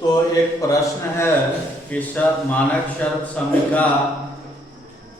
तो एक प्रश्न है कि मानक शर्त समीका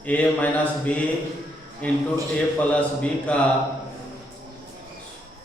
a minus B into A plus B का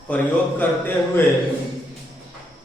प्रयोग करते हुए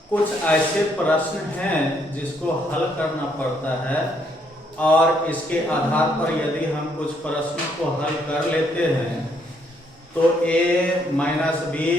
कुछ ऐसे प्रश्न हैं जिसको हल करना पड़ता है और इसके आधार पर यदि हम कुछ प्रश्नों को हल कर लेते हैं तो a minus B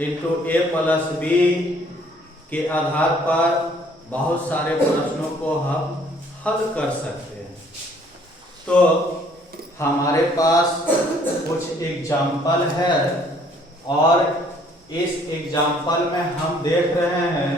into A plus B के आधार पर बहुत सारे प्रश्नों को हम हल कर सकते हैं। तो हमारे पास कुछ एग्जाम्पल है और इस एग्जाम्पल में हम देख रहे हैं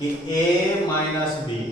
कि a minus B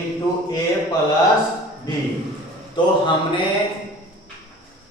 into A plus B. तो हमने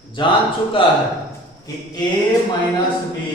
जान चुका है कि a minus B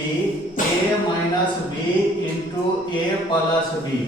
into A plus B,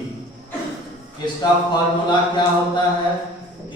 इसका फॉर्मूला क्या होता है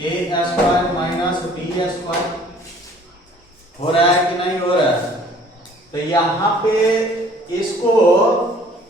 a square minus B square. हो रहा है कि नहीं हो रहा है? तो यहाँ पे इसको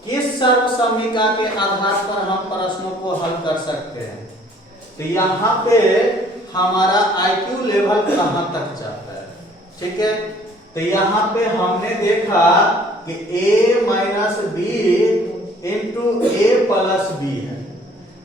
किस सर्व समीका के आधार पर हम प्रश्नों को हल कर सकते हैं? तो यहाँ पे हमारा IQ लेवल कहाँ तक जाता है, ठीक है। तो यहाँ पे हमने देखा कि a minus B into A plus B है।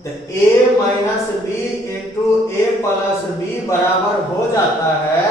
तो a minus B into A plus B बराबर हो जाता है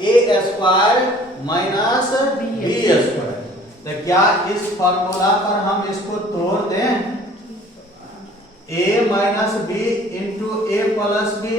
a square minus B square. तो क्या इस फॉर्मूला पर हम इसको तोड़ दें? a minus B into A plus B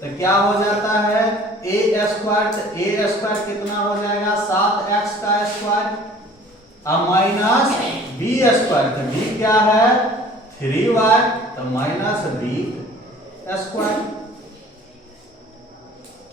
तो क्या हो जाता है a स्क्वायर। तो a स्क्वायर कितना हो जाएगा 7x का स्क्वायर माइनस बी स्क्वायर। तो b क्या है 3y तो माइनस बी स्क्वायर।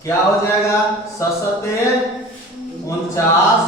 क्या हो जाएगा 49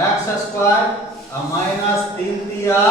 x स्क्वायर माइनस 3 दिया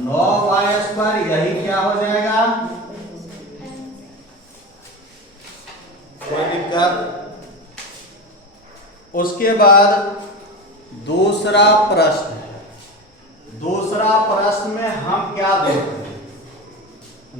9y स्क्वायर। यही क्या हो जाएगा, कोई दिक्कत? उसके बाद दूसरा प्रश्न है। दूसरा प्रश्न में हम क्या देख रहे हैं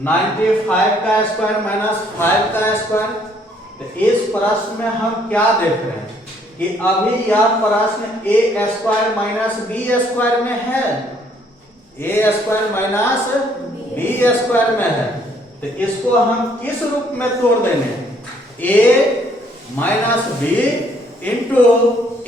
95 का स्क्वायर माइनस 5 का स्क्वायर। तो इस प्रश्न में हम क्या देख रहे हैं कि अभी यह प्रश्न a square minus B square में है, a square minus B square में है। तो इसको हम किस रूप में तोड़ देंगे a minus B into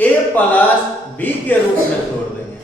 A plus B के रूप में तोड़ देंगे।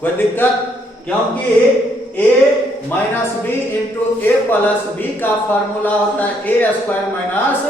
कोई दिक्कत? क्योंकि a minus B into A plus B का फॉर्मूला होता है a square minus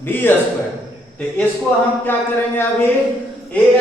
B square. तो इसको हम क्या करेंगे, अभी a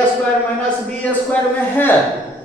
square minus B square में है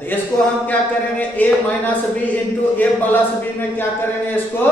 तो इसको हम क्या करेंगे a minus B into A plus B में क्या करेंगे, इसको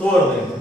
तोड़ देंगे।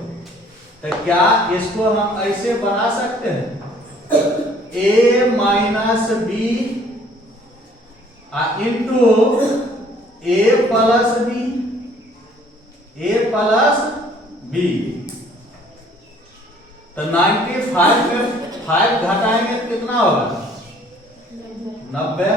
तो क्या इसको हम ऐसे बना सकते हैं a minus B into A plus B. तो 95 में 5 घटाएंगे तो कितना होगा 90।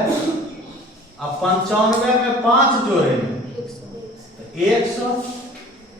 अब 95 में 5 जोड़ेंगे तो 100।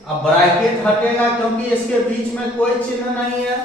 अब ब्रैकेट हटेगा क्योंकि इसके बीच में कोई चिन्ह नहीं है,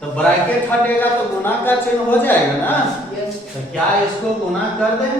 तो ब्रैकेट हटेगा तो गुना का चिन्ह हो जाएगा ना। तो क्या इसको गुना कर दें?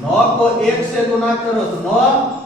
9 को 1 से गुना करो तो 9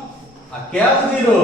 क्या 0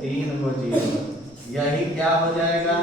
3 को 0, यही क्या हो जाएगा।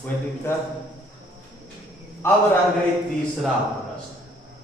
कोई दिक्कत? अब रह गई तीसरा प्रश्न।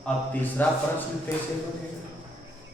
अब तीसरा प्रश्न कैसे बनेगा?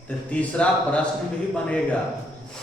तो तीसरा प्रश्न भी बनेगा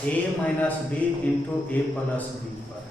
a minus B into A plus B पर।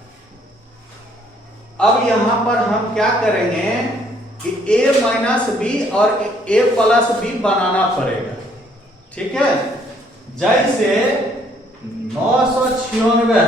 अब यहां पर हम क्या करेंगे कि a माइनस बी और a प्लस बी बनाना पड़ेगा, ठीक है। जैसे 996 है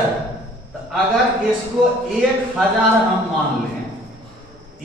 तो अगर इसको 1000 हम मान लें,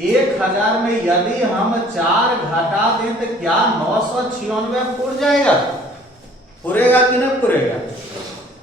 1000 में यदि हम 4 घटा दें तो क्या 996 पूर जाएगा? पूरेगा कि नहीं पूरेगा?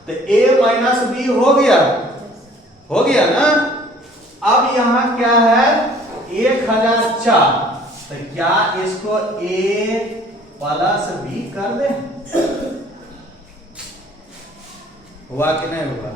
तो a माइनस बी हो गया ना। अब यहां क्या है 1004, तो क्या इसको a प्लस बी कर दे। हुआ कि नहीं हुआ?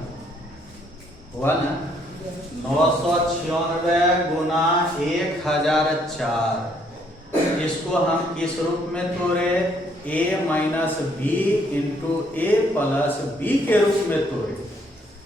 हुआ ना। 996 गुना 1004, इसको हम किस रूप में तोड़े? a minus B into A plus B के रूप में तोड़े।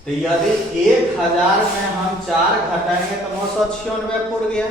तो यदि 1000 में हम 4 घटाएंगे तो 996 पूर गया।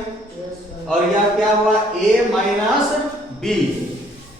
और यह क्या हुआ? a minus B.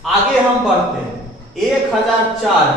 आगे हम बढ़ते हैं, 1004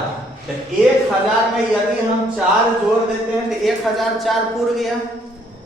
तो 1000 में यदि हम 4 जोड़ देते हैं तो 1004 पूर गया।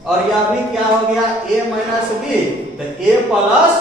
और यह भी क्या हो गया? a माइनस बी, तो a प्लस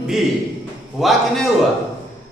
बी। हुआ कि नहीं हुआ?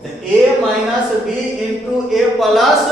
तो a minus B into A plus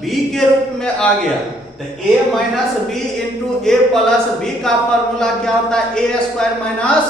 B के रूप में आ गया। तो a minus B into A plus B का फॉर्मूला क्या होता है? a square minus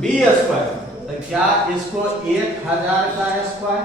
B square. तो क्या इसको 1000 का स्क्वायर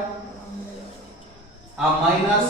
माइनस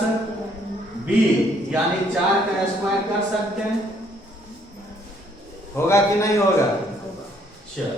बी यानी 4 का स्क्वायर कर सकते हैं? होगा कि नहीं होगा? चल,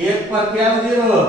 1 पर क्या 0?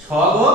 6 गो,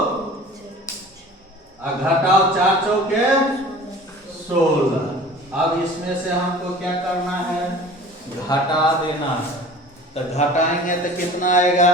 घटाओ 4 चौके 16। अब इसमें से हमको क्या करना है? घटा देना है। तो घटाएंगे तो कितना आएगा?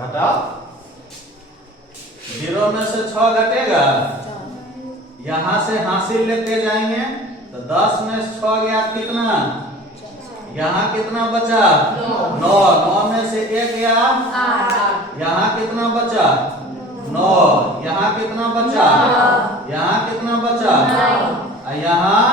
घटाओ, 0 में से 6 घटेगा, यहां से हासिल लेते जाएंगे तो 10 में 6 गया कितना? यहाँ कितना बचा? 9। 9 में से 1 गया, यहाँ कितना बचा? 9। यहाँ कितना बचा? यहाँ कितना बचा? यहाँ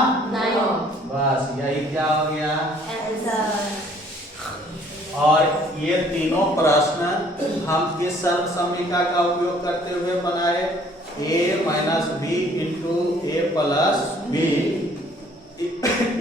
बस यही क्या हो गया? और ये तीनों प्रश्न हम किस सरल समीकरण का उपयोग करते हुए बनाए? a minus B into A plus B.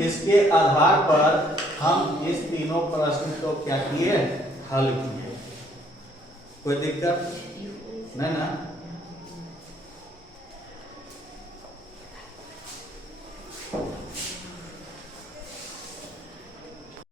इसके आधार पर हम इस तीनों प्रश्न को क्या किए? हल किए। कोई दिक्कत नहीं ना?